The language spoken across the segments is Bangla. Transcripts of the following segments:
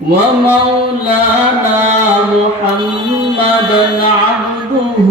ومولانا محمدا عبده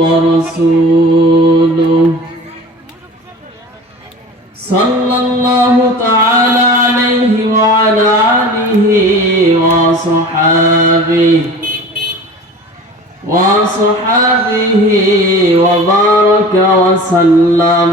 ورسوله صلى الله تعالى عليه وعلى آله وصحابه وبارك وسلم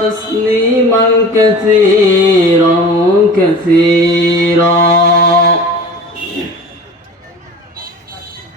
تسليما كثيرا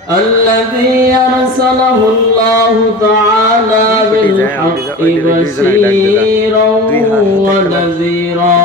الذي أرسله الله تعالى بالحق بشيرا ونذيرا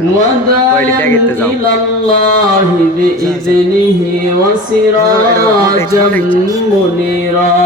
وداعيا إلى الله بإذنه وسراجا منيرا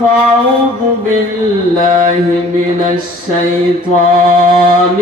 فأعوذ بالله من الشيطان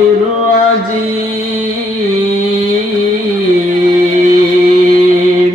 الرجيم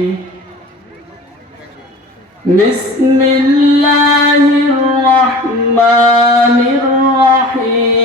بسم الله الرحمن الرحيم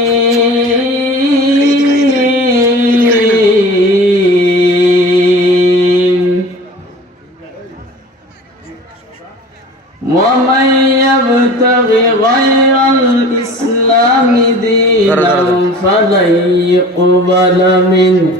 ومن يبتغي غير الإسلام دينا فلن يقبل منه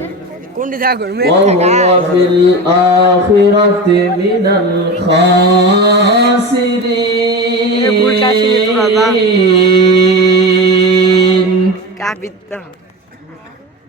وهو في الآخرة من الخاسرين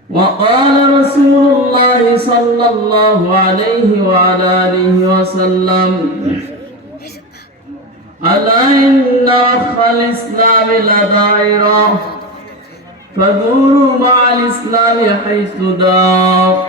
وقال رسول الله صلى الله عليه وعلى آله وسلم ألا إن أخ الإسلام لدائرة فدوروا مع الإسلام حيث دار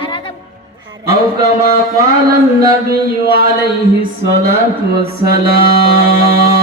أو كما قال النبي عليه الصلاة والسلام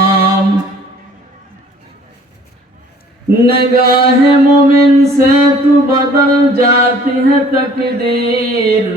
निगाह मोमिन से तू बदल जाती है तकदीर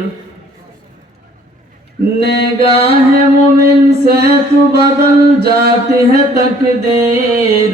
निगाह मोमिन से तू बदल जाती है तकदीर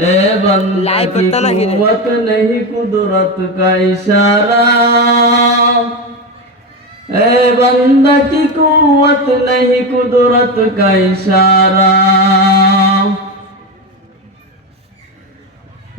ए बंदा की कुव्वत नहीं कुदरत का इशारा ए बंदा की कुव्वत नहीं कुदरत का इशारा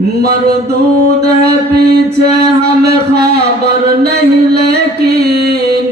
मरदूद है पीछे हमें खबर नहीं लेकिन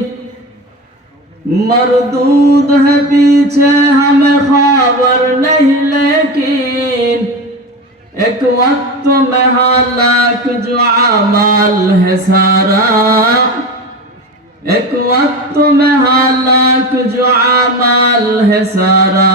मरदूद है पीछे हमें खबर नहीं लेकिन एक वक्त में हालाक जो अमाल है सारा एक वक्त में हालाक जो अमाल है सारा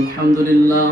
আলহামদুলিল্লাহ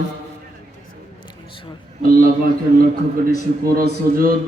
আল্লাহ পাকের লক্ষ কোটি শুকর ও সুজুদ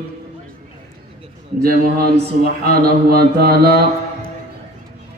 যে মহান সুবহানাহু ওয়া তাআলা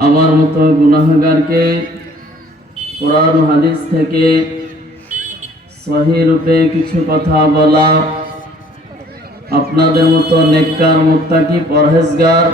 আমার মতো গুনাহগারকে কোরআন হাদিস থেকে সহিহ রূপে কিছু কথা বলা আপনাদের মতো নেককার মুত্তাকি পরহেজগার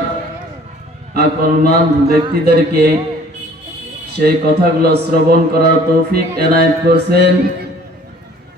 আকলমন্দ ব্যক্তিদেরকে সেই কথাগুলো শ্রবণ করার তৌফিক এনায়েত করছেন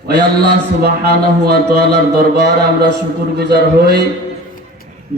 ওই আল্লাহ সুবহানাহু ওয়া তাআলার দরবারে আমরা শুকরগুজার হই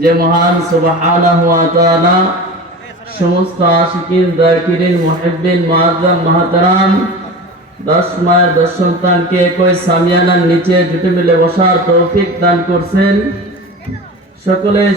যে মহান সুবহানাহু ওয়া তাআলা সমস্ত আশিকিন যাকিরিন মুহিব্বিন মুআজ্জাম মুহতারাম 10 মায়ের 10 সন্তানকে একই সামিয়ানার নিচে জুটে মিলে বসার তৌফিক দান করছেন সকলের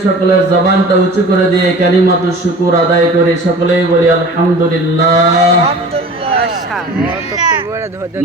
জবানটা উঁচু করে দিয়ে কালিমাতুশ শুকর আদায় করে সকলেই বলি আলহামদুলিল্লাহ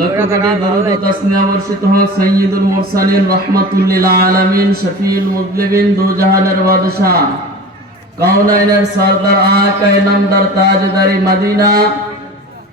লক্ষ কোটি দরুদ ও তাসলিম বর্ষিত হোক সাইয়্যিদুল মুরসালিন রাহমাতুল লিল আলামিন শফিউল মুযলিমিন দু জাহানের বাদশা কাউনাইনের সরদার আকা নামদার তাজদারি মদিনা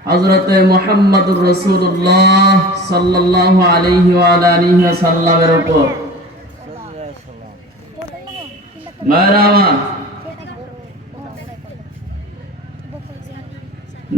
হযরতে মুহাম্মদুর রাসূলুল্লাহ সাল্লাল্লাহু আলাইহি ওয়া আলিহি ওয়াসাল্লামের উপর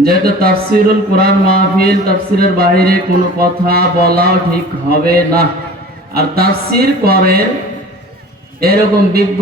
যেটা তাফসিরুল কোরআন মাহফিল তাফসিরের বাইরে কোনো কথা বলা ঠিক হবে না আর তাফসির করেন এরকম বিজ্ঞ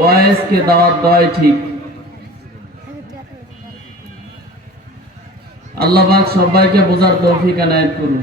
ওয়াইজকে দাওয়াত দেওয়াই ঠিক আল্লাহ পাক সবাইকে বোঝার তৌফিক এনায়েত করুন।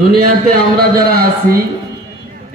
দুনিয়াতে আমরা যারা আছি,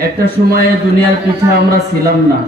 একটা সময়ে দুনিয়ার পিছে আমরা ছিলাম না,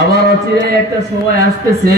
আবার অচিরে একটা সময় আসতেছে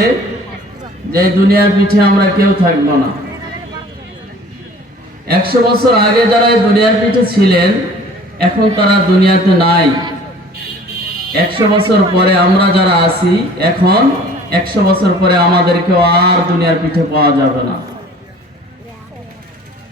যে দুনিয়ার পিছে আমরা কেউ থাকবো না। 100 বছর আগে যারা এই দুনিয়ার পিছে ছিলেন, এখন তারা দুনিয়াতে নাই। 100 বছর পরে আমরা যারা আছি, এখন 100 বছর পরে আমাদেরকেও আর দুনিয়ার পিঠে পাওয়া যাবে না।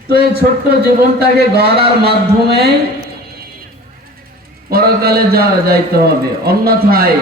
তো এই ছোট্ট জীবনটাকে গড়ার মাধ্যমে পরকালে যাইতে হবে, অন্যথায়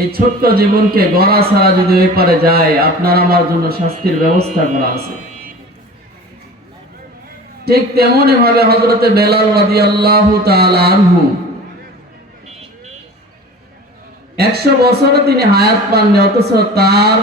এই ছোট্ট জীবনকে গড়া ছাড়া যদি ওই পারে যায়, আপনার আমার জন্য শাস্তির ব্যবস্থা করা আছে। ঠিক তেমনই ভাবে হযরতে বেলাল রাদিয়াল্লাহু তাআলা আনহু 100 বছরও তিনি হায়াত পাননি, অথচ তার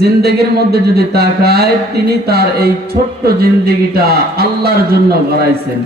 জিন্দেগির মধ্যে যদি তাকায়, তিনি তার এই ছোট্ট জিন্দেগিটা আল্লাহর জন্য গড়াইছেন।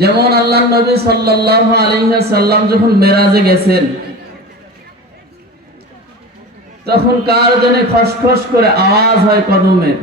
যেমন আল্লাহর নবী সাল্লাল্লাহু আলাইহি ওয়াসাল্লাম যখন মেরাজে গেছেন, তখন কার জন্য খসখস করে আওয়াজ হয় কদমের।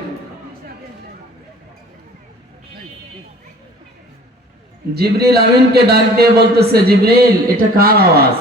জিবরিল আমিনকে ডাক দিয়ে বলতেছে, জিবরিল এটা কার আওয়াজ?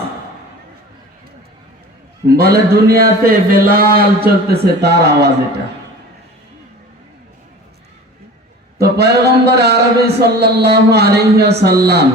বলে দুনিয়াতে বেলাল চলতেছে, তার আওয়াজ এটা। তো পয়গম্বর আরবি সাল্লাল্লাহু আলাইহি ওয়াসাল্লাম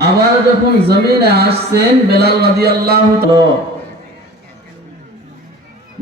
আবার যখন জমিনে আসছেন, বেলাল রাদিয়াল্লাহু তাআলা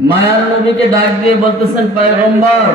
মায়ার নবীকে ডাক দিয়ে বলতেছেন, পয়গম্বর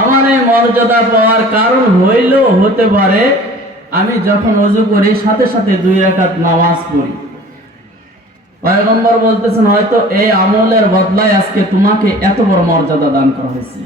আমার এই মর্যাদা পাওয়ার কারণ হতে পারে আমি যখন ওযু করি সাথে সাথে 2 রাকাত নামাজ পড়ি। পয়গম্বর বলতেছেন, হয়তো এই আমলের বদলায় আজকে তোমাকে এত বড় মর্যাদা দান করা হয়েছে।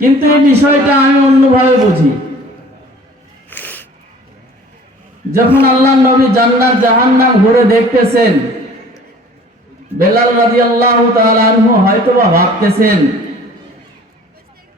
কিন্তু এই বিষয়টা আমি অন্যভাবে বুঝি। যখন আল্লাহর নবী জান্নাত জাহান্নাম ঘুরে দেখতেছেন, বেলাল রাদিয়াল্লাহু তাআলা আনহু হয়তোবা ভাবতেছেন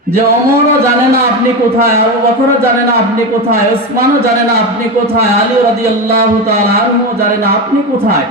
যে ওমরও জানে না আপনি কোথায়, আবু বকরও জানে না আপনি কোথায়, ওসমানও জানে না আপনি কোথায়, আলী রাদিয়াল্লাহু তাআলা আনহু জানে না আপনি কোথায়।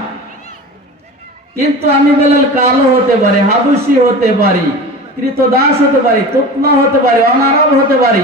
কিন্তু আমি বেলাল কালো হতে পারি, হাবশী হতে পারি, কৃতদাস হতে পারি, তুকমা হতে পারি, অনারব হতে পারি,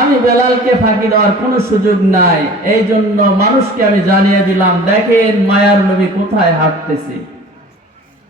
আমি বেলালকে ফাঁকি দেওয়ার কোনো সুযোগ নাই। এই জন্য মানুষকে আমি জানিয়ে দিলাম, দেখেন মায়ার নবী কোথায় হাঁটতেছে।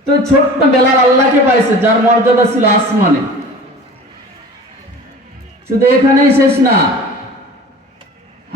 তো ছোট্ট বেলাল আল্লাহকে পাইছে, যার মর্যাদা ছিল আসমানে। শুধু এখানেই শেষ না,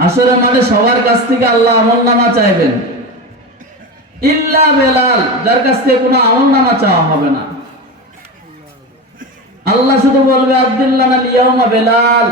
হাসরের মাঠে সবার কাছ থেকে আল্লাহ আমলনামা চাইবেন, ইল্লা বেলাল, যার কাছ থেকে কোনো আমলনামা চাওয়া হবে না। আল্লাহ শুধু বলবে, আব্দুল্লাহ ইয়াউমা বেলাল,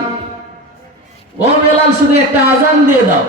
ও বেলাল শুধু একটা আজান দিয়ে দাও,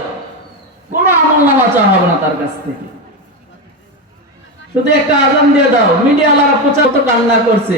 কোনো আমলনামা চাওয়া হবে না তার কাছ থেকে, শুধু একটা আজান দিয়ে দাও। মিডিয়াওয়ালারা প্রচার তো কান্না করছে,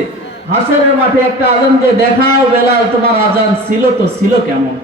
হাসরের মাঠে একটা আজান দিয়ে দেখাও বেলাল তোমার আজান ছিল তো ছিল কেমন,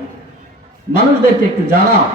মানুষদেরকে একটু জানাও।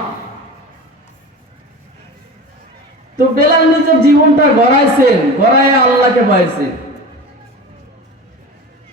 তো বেলাল নিজের জীবনটা গড়াইছেন, গড়ায় আল্লাহকে পাইছে।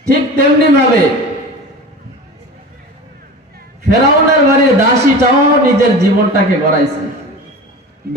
ঠিক তেমনি ভাবে ফেরাউনের বাড়ির দাসীটাও নিজের জীবনটাকে গড়াইছে।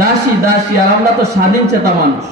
দাসী দাসী, আর আমরা তো স্বাধীন চেতা মানুষ।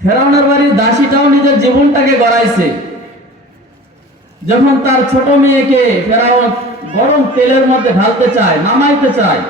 ফেরাউনের বাড়ির দাসীটাও নিজের জীবনটাকে গড়াইছে। যখন তার ছোট মেয়েকে ফেরাউন গরম তেলের মধ্যে ঢালতে চায়, নামাইতে চায়,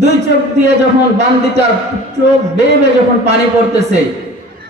2 চোখ দিয়ে যখন বান্দিটার চোখ বেয়ে যখন পানি পড়তেছে,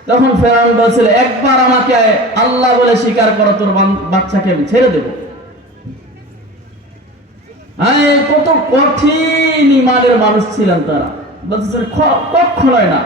তখন ফেরাউন বলছিল, একবার আমাকে আল্লাহ বলে স্বীকার করো, তোর বাচ্চাকে আমি ছেড়ে দেব। কত কঠিন ইমানের মানুষ ছিলেন তারা। বলতেছেন কখনোই না।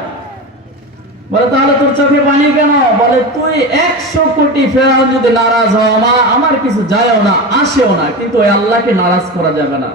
বলে তাহলে তোর চোখে পানি কেন? বলে তুই 100 কোটি ফেরাউন যদি নারাজ হও, আমার কিছু যায়ও না, আসেও না, কিন্তু ওই আল্লাহকে নারাজ করা যাবে না।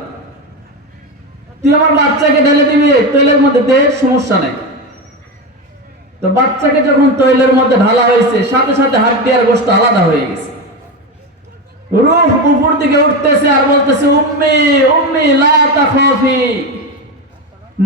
তুই আমার বাচ্চাকে ঢেলে দিবি তৈলের মধ্যে, দে, সমস্যা নেই। তো বাচ্চাকে যখন তৈলের মধ্যে ঢালা হয়েছে, সাথে সাথে হাড্ডি আর গোশত আলাদা হয়ে গেছে। রূহ উপর দিকে উঠতেছে আর বলতেছে, উম্মি উম্মি লা তাখাফি,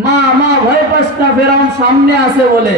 মা মা ভয় পাস না, ফেরাউন সামনে আছে বলে।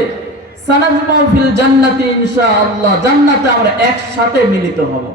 সানাজমা ফিল জান্নাতি ইনশাআল্লাহ, জান্নাতে আমরা একসাথে মিলিত হব।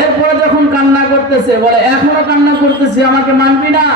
এরপরে যখন কান্না করতেছে, বলে এখনো কান্না করতেছি, আমাকে মানবি না?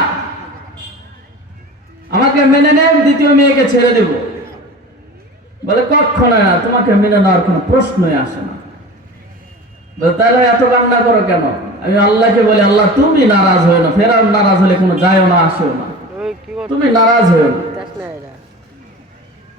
আমাকে মেনে নেন, দ্বিতীয় মেয়েকে ছেড়ে দেব। বলে কখনো না, তোমাকে মেনে নেওয়ার কোনো প্রশ্নই আসে না। বলে তাহলে এত কান্না করো কেন? আমি আল্লাহকে বলি, আল্লাহ তুমি নারাজ হও না। ফেরাউন নারাজ হলে কোনো যায়ও না, আসেও না, তুমি নারাজ হও না।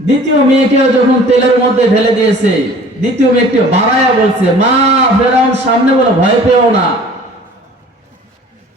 দ্বিতীয় মেয়েকেও যখন তেলের মধ্যে ঢেলে দিয়েছে, দ্বিতীয় মেয়েকে বাড়ায়া বলছে, মা ফেরাউন সামনে, বলে ভয় পেও না,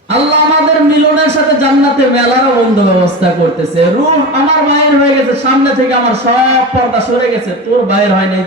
আল্লাহ আমাদের মিলনের সাথে জান্নাতে মেলারও বন্ধ ব্যবস্থা করতেছে। রূহ আমার বাইর হয়ে গেছে, সামনে থেকে আমার সব পর্দা সরে গেছে, তোর বাইর হয় নাই,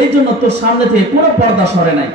এই জন্য তোর সামনে থেকে কোনো পর্দা সরে নাই।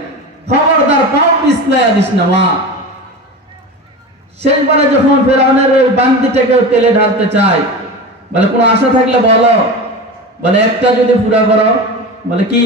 খবরদার পাও পিছলাইয়া দিস না মা। শেষবারে যখন ফেরাউনের ওই বান্দিটাকে তেলে ঢালতে চায়, বলে কোনো আশা থাকলে বলো। বলে একটা যদি পুরা করো। বলে কি?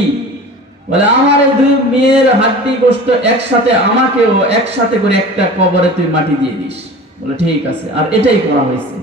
বলে আমার এই দুই মেয়ের হাড্ডি গোশত একসাথে, আমাকেও একসাথে করে একটা কবরে তুই মাটি দিয়ে দিস। বলে ঠিক আছে। আর এটাই করা হয়েছে।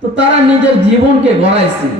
তো তারা নিজের জীবনকে গড়াইছে।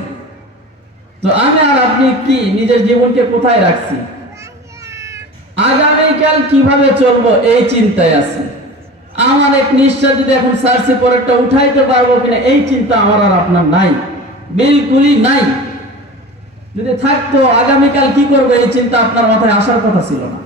তো আমি আর আপনি কি নিজের জীবনকে কোথায় রাখছি? আগামীকাল কিভাবে চলবো এই চিন্তায় আছি। আমার এক নিঃশ্বাস যদি এখন সার্সি পরেরটা উঠাইতে পারবো কিনা এই চিন্তা আমার আর আপনার নাই, বিলকুলই নাই। যদি থাকতো আগামীকাল কি করবো এই চিন্তা আপনার মাথায় আসার কথা ছিল না।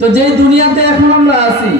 তো যে দুনিয়াতে এখন আমরা আছি,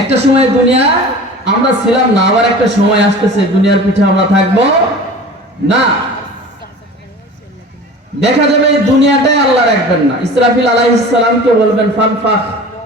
একটা সময় দুনিয়া আমরা ছিলাম না, আবার একটা সময় আসতেছে দুনিয়ার পিঠে আমরা থাকবো না। দেখা যাবে এই দুনিয়াটাই আল্লাহ রাখবেন না। ইসরাফিল আলাইহিস সালামকে বলবেন ফানফাখ,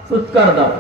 ফুৎকার দাও।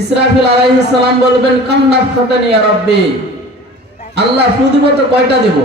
ইসরাফিল আলাইহিস সালাম বলবেন কাম নাফখাতানি ইয়া রাব্বি, আল্লাহ ফু দিব তো কয়টা দেব?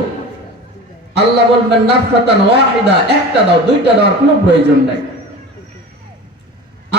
আল্লাহ বলবেন নাফখাতান ওয়াহিদা, একটা দাও, দুইটা দেওয়ার কোনো প্রয়োজন নাই।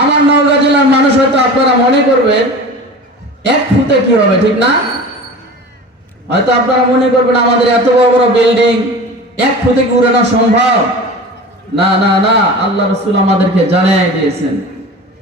আমার নওগাঁ জেলার মানুষ হয়তো আপনারা মনে করবেন এক ফুতে কি হবে, ঠিক না? হয়তো আপনারা মনে করবেন আমাদের এত বড় বড় বিল্ডিং এক ফুতে কি উড়ানো সম্ভব? না না না, আল্লাহ রাসূল আমাদেরকে জানিয়ে দিয়েছেন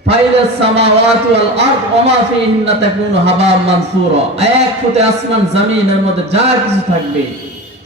ফাইদাস সামাওয়াতু ওয়াল আরদ ওয়া মা ফীহিন্না তাকুনু হাবাম মানসুরা, এক ফুতে আসমান জমিনের মধ্যে যা কিছু থাকবে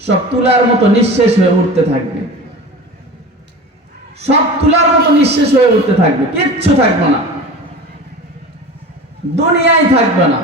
সব তুলার মতো নিঃশেষ হয়ে উঠতে থাকবে। সব তুলার মতো নিঃশেষ হয়ে উঠতে থাকবে, কিচ্ছু থাকবে না, দুনিয়ায় থাকবে না।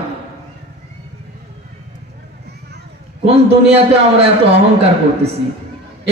কোন দুনিয়াতে আমরা এত অহংকার করতেছি,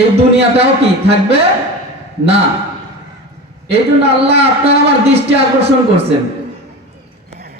এই দুনিয়াটাও কি থাকবে না। এই জন্য আল্লাহ আপনার আমার দৃষ্টি আকর্ষণ করছেন।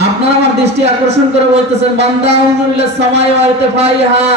আপনার আমার দৃষ্টি আকর্ষণ করে বলতেছেন বান্দা আউযুবিল্লাহ সামাই ওয়া ইরতিফাইহা,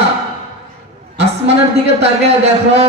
আসমানের দিকে তাকিয়ে দেখো,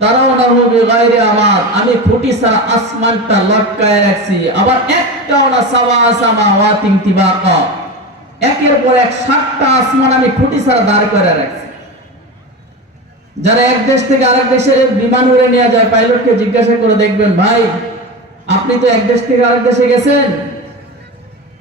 তারাউনাহু বিগাইরি আমাদ, আমি খুঁটি ছাড়া আসমানটা লটকায় রাখছি। আবার একটাও না সাওয়া সামাওয়াতিন তিবাকা, একের পর এক 7টা আসমান আমি খুঁটি ছাড়া দাঁড় করে রাখছি। যারা এক দেশ থেকে আরেক দেশে বিমান উড়ে নিয়ে যায়, পাইলটকে জিজ্ঞাসা করে দেখবেন, ভাই আপনি তো এক দেশ থেকে আরেক দেশে গেছেন,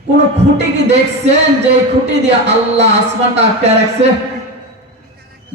কোন খুঁটি কি দেখছেন যে এই খুঁটি দিয়ে আল্লাহ আসমানটা আটকায় রাখছে?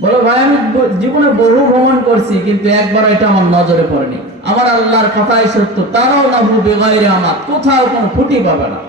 বলো ভাই আমি জীবনে বহু ভ্রমণ করছি, কিন্তু একবার এটা আমার নজরে পড়েনি। আমার আল্লাহর কথাই সত্য, তারাউনাহু বিগাইরি আমাদ, কোথাও কোনো খুঁটি পাবে না।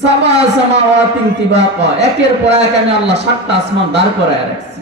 সাবা সামাওয়াতিন তিবাকা, একের পর এক আমি আল্লাহ 7টা আসমান দাঁড় করায় রাখছি।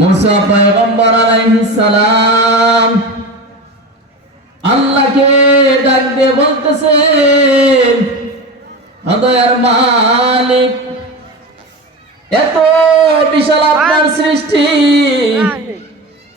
মুসা পয়গম্বর আলাইহিস সালাম আল্লাহকে ডাক দিয়ে বলতেছেন, দয়ার মালিক, এত বিশাল আপনার সৃষ্টি,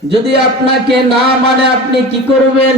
যদি আপনাকে না মানে আপনি কি করবেন?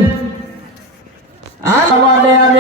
মানে আমি